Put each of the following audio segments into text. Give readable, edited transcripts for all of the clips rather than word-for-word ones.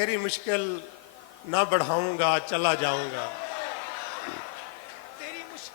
तेरी मुश्किल ना बढ़ाऊंगा चला जाऊंगा,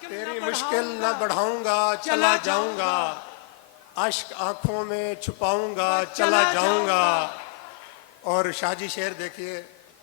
तेरी मुश्किल ना बढ़ाऊंगा चला जाऊंगा, अश्क आंखों में छुपाऊंगा चला जाऊंगा। और शाहजी शेर देखिए,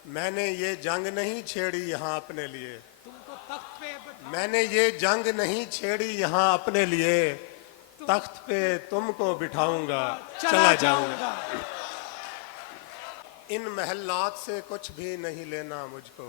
मैंने ये जंग नहीं छेड़ी यहाँ अपने लिए, तुमको तख्त पे मैंने ये जंग नहीं छेड़ी यहाँ अपने लिए, तख्त पे तुमको बिठाऊंगा चला जाऊंगा। इन महल्लात से कुछ भी नहीं लेना मुझको,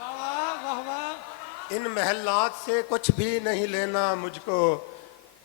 वाह वाह वाह। इन महल्लात से कुछ भी नहीं लेना मुझको,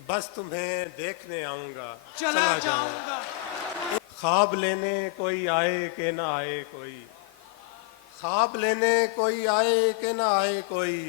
बस तुम्हें देखने आऊंगा चला जाऊंगा। ख्वाब लेने कोई आए कि ना आए कोई, ख्वाब लेने कोई आए कि ना आए कोई,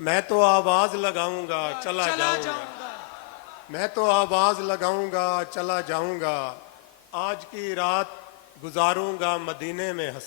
मैं तो आवाज लगाऊंगा चला जाऊंगा, मैं तो आवाज लगाऊंगा चला जाऊंगा। आज की रात गुजारूंगा मदीने में हंसा।